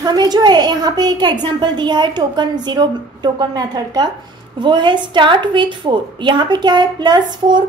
हमें जो है यहाँ पे एक एग्जांपल दिया है टोकन जीरो टोकन मेथड का, वो है स्टार्ट विथ 4। यहाँ पे क्या है, +4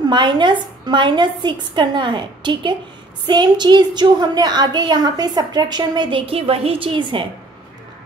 -6 करना है। ठीक है, सेम चीज जो हमने आगे यहाँ पे सब्ट्रैक्शन में देखी वही चीज है,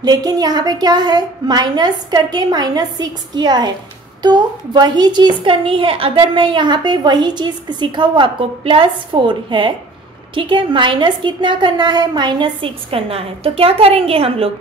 लेकिन यहाँ पे क्या है, माइनस करके -6 किया है, तो वही चीज करनी है। अगर मैं यहाँ पे वही चीज सिखाऊँ आपको, +4 है, ठीक है, माइनस कितना करना है, -6 करना है, तो क्या करेंगे हम लोग,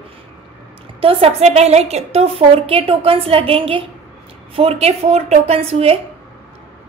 तो सबसे पहले तो 4 के टोकन्स लगेंगे। 4 के 4 टोकन्स हुए,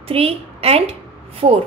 3 and 4,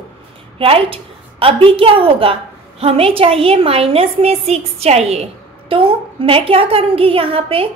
राइट। अभी क्या होगा, हमें चाहिए माइनस में 6 चाहिए, तो मैं क्या करूंगी, यहाँ पे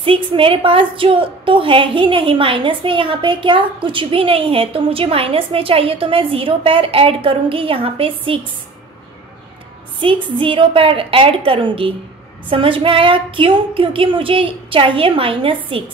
6 मेरे पास जो तो है ही नहीं, माइनस में यहाँ पे क्या कुछ भी नहीं है, तो मुझे माइनस में चाहिए, तो मैं 0 पर ऐड करूंगी, यहाँ पे 6 0 पर ऐड करूंगी। समझ में आया क्यों, क्योंकि मुझे चाहिए -6।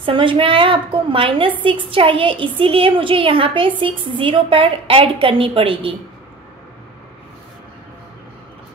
समझ में आया आपको, -6 चाहिए, इसीलिए मुझे यहाँ पे 6 0 पर ऐड करनी पड़ेगी,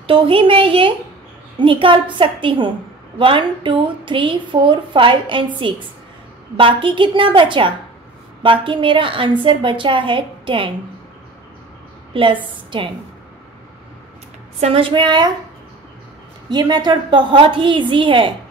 तो ही मैं ये निकाल सकती हूँ। 1 2 3 4 5 and 6। बाकी कितना बचा, बाकी मेरा आंसर बचा है 10 + 10। समझ में आया, ये मेथड बहुत ही इजी है,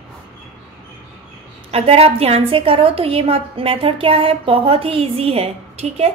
अगर आप ध्यान से करो तो ये मेथड क्या है, बहुत ही इजी है। ठीक है,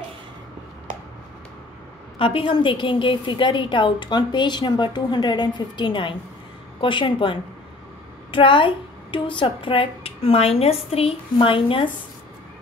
अभी हम देखेंगे figure it out on page number 259। Question 1, try to subtract -3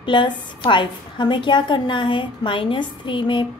+5। हमें क्या करना है, -3 में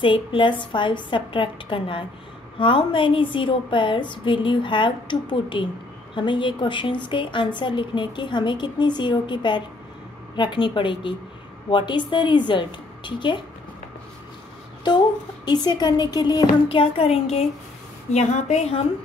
से +5 सब्ट्रैक्ट करना है। How many 0 pairs will you have to put in. हमें ये क्वेश्चंस के आंसर लिखने की हमें कितनी 0 की पैर रखनी पड़ेगी, व्हाट इज़ द रिजल्ट। ठीक है, तो इसे करने के लिए हम क्या करेंगे, यहाँ पे हम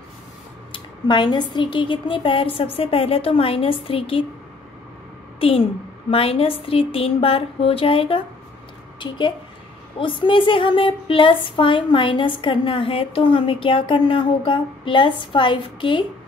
-3 की कितनी पैर, सबसे पहले तो -3 की 3, -3 3 बार हो जाएगा। ठीक है, उसमें से हमें +5 माइनस करना है, तो हमें क्या करना होगा, +5 के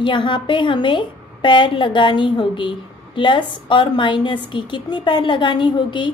यहाँ पे हमें पैर लगानी होगी, प्लस और माइनस की कितनी पैर लगानी होगी,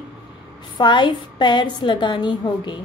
5 पैर्स लगानी होगी,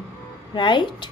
राइट।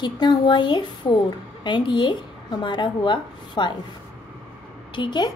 कितना हुआ ये 4 एंड ये हमारा हुआ 5। ठीक है,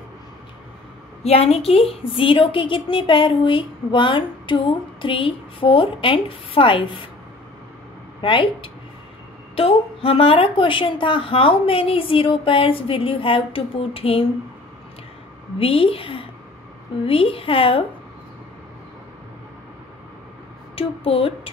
यानी कि 0 की कितनी पैर हुई, 1 2 3 4 and 5, राइट। तो हमारा क्वेश्चन था how many 0 pairs will you have to put in. We have to put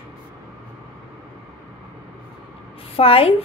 5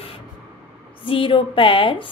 0 pairs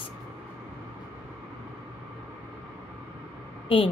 in,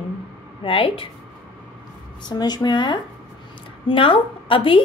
right. समझ में आया। नाउ अभी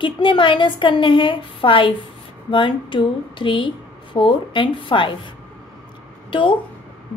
कितने माइनस करने हैं, 5, 1 2 3 4 and 5। तो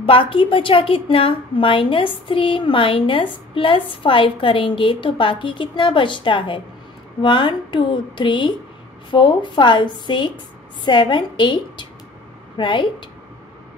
बाकी बचा कितना, -3 माइनस +5 करेंगे तो बाकी कितना बचता है, 1 2 3 4 5 6 7 8, राइट,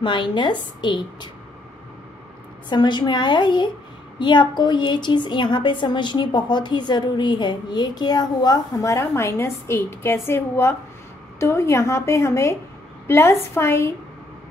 -8। समझ में आया। ये आपको ये चीज़ यहाँ पे समझनी बहुत ही ज़रूरी है। ये क्या हुआ हमारा -8 कैसे हुआ, तो यहाँ पे हमें +5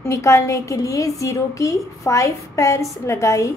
निकालने के लिए 0 की 5 पैर्स लगाई,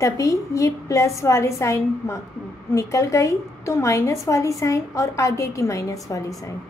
तभी ये प्लस वाली साइन निकल गई, तो माइनस वाली साइन और आगे की माइनस वाली साइन।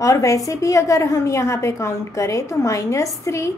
और वैसे भी अगर हम यहाँ पे काउंट करें तो -3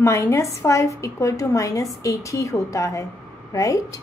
-5 = -8 ही होता है, right.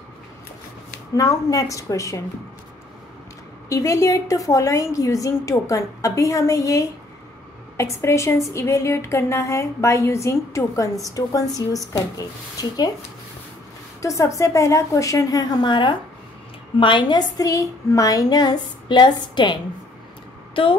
Now next question, evaluate the following using token. अभी हमें ये एक्सप्रेशंस इवेल्युएट करना है बाय यूजिंग टोकन्स यूज करके। ठीक है, तो सबसे पहला क्वेश्चन है हमारा -3 माइनस +10। तो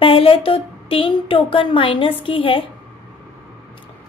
पहले तो 3 टोकन माइनस की है,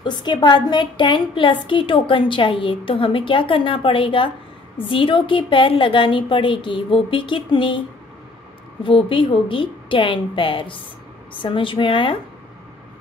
उसके बाद में 10 प्लस की टोकन चाहिए, तो हमें क्या करना पड़ेगा, 0 की पैर लगानी पड़ेगी, वो भी कितनी वो भी होगी 10 पेयर्स। समझ में आया?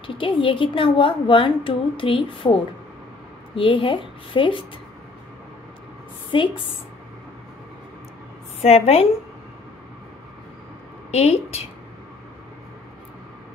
ठीक है, ये कितना हुआ 1 2 3 4, ये है 5th, 6 7 8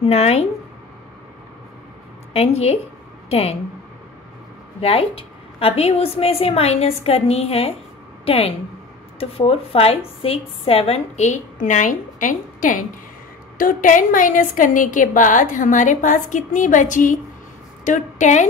9 एंड ये 10, राइट। अभी उसमें से माइनस करनी है 10, तो 4 5 6 7 8 9 एंड 10। तो 10 माइनस करने के बाद हमारे पास कितनी बची? तो 10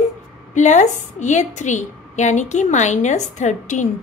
प्लस ये 3 यानी कि -13।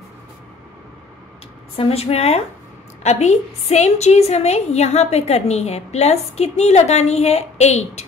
समझ में आया? अभी सेम चीज हमें यहाँ पे करनी है, प्लस कितनी लगानी है 8,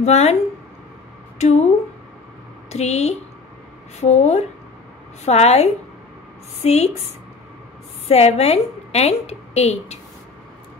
1 2 3 4 5 6 7 एंड 8।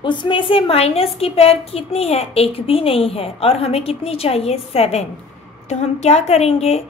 उसमें से माइनस की पेयर कितनी है? एक भी नहीं है, और हमें कितनी चाहिए 7। तो हम क्या करेंगे,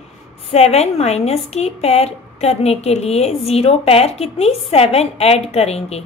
7 माइनस की पेयर करने के लिए 0 पेयर कितनी 7 ऐड करेंगे।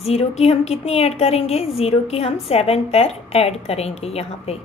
0 की हम कितनी ऐड करेंगे? 0 की हम 7 पेयर ऐड करेंगे यहाँ पे।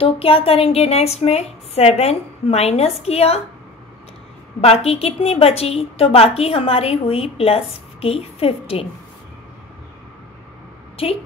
तो क्या करेंगे नेक्स्ट में, 7 माइनस किया, बाकी कितनी बची? तो बाकी हमारी हुई प्लस की 15। ठीक,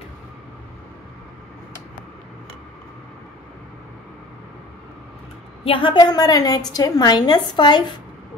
यहाँ पे हमारा नेक्स्ट है -5,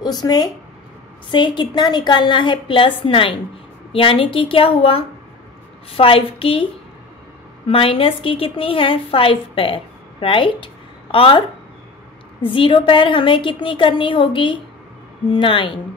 उसमें से कितना निकालना है? +9, यानी कि क्या हुआ 5 की माइनस की कितनी है 5 पेयर, राइट। और 0 पेयर हमें कितनी करनी होगी 9,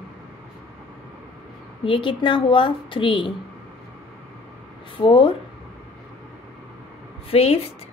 ये कितना हुआ 3 4 5th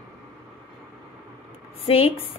6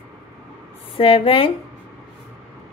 7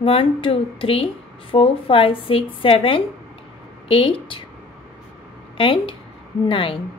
1 2 3 4 5 6 7 8 एंड 9।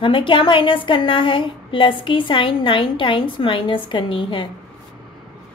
हमें क्या माइनस करना है? प्लस की साइन 9 टाइम्स माइनस करनी है।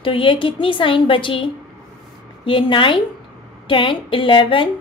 तो ये कितनी साइन बची? ये 9 10 11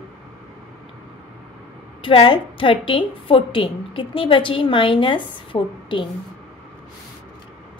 12 13 14, कितनी बची? -14।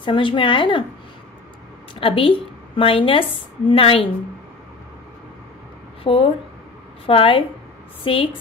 समझ में आया ना? अभी -9 4 5 6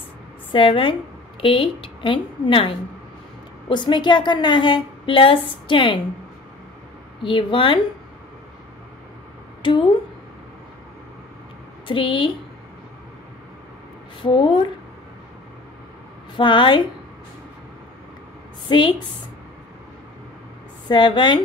7 8 एंड 9, उसमें क्या करना है? +10, ये 1 2 3 4 5 6 7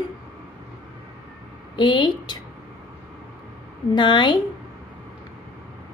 8 9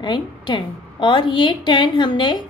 एंड 10, और ये 10 हमने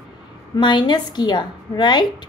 माइनस किया, राइट।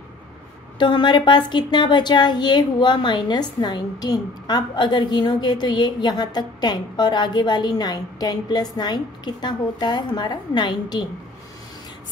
तो हमारे पास कितना बचा? ये हुआ -19। आप अगर गिनोगे तो ये यहाँ तक 10 और आगे वाली 9, 10 + 9 कितना होता है हमारा 19।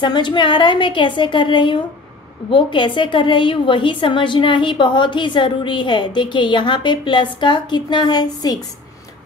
समझ में आ रहा है मैं कैसे कर रही हूँ? वो कैसे कर रही हूँ वही समझना ही बहुत ही ज़रूरी है। देखिए यहाँ पे प्लस का कितना है 6,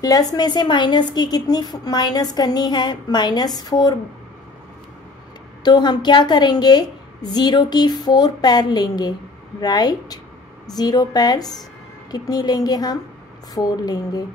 प्लस में से माइनस की कितनी माइनस करनी है -4। तो हम क्या करेंगे 0 की 4 पेयर लेंगे, राइट। 0 पेयर्स कितनी लेंगे हम 4 लेंगे।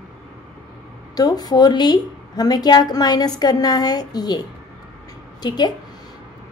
तो 4 ली, हमें क्या माइनस करना है ये, ठीक है।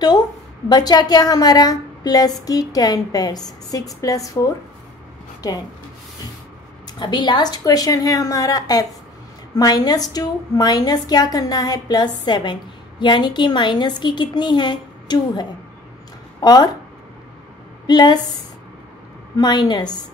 तो बचा क्या हमारा प्लस की 10 पेयर्स, 6 + 4 10। अभी लास्ट क्वेश्चन है हमारा F। -2 माइनस क्या करना है +7, यानी कि माइनस की कितनी है 2 है, और प्लस माइनस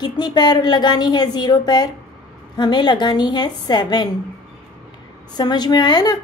कितनी पैर लगानी है 0 पैर, हमें लगानी है 7। समझ में आया ना?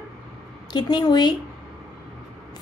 कितनी हुई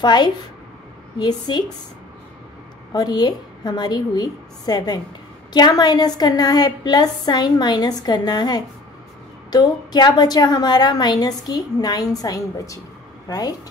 5, ये 6 और ये हमारी हुई 7। क्या माइनस करना है? प्लस साइन माइनस करना है। तो क्या बचा हमारा? माइनस की 9 साइन बची, राइट।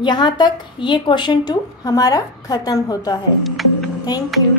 यहाँ तक ये क्वेश्चन 2 हमारा खत्म होता है। Thank you.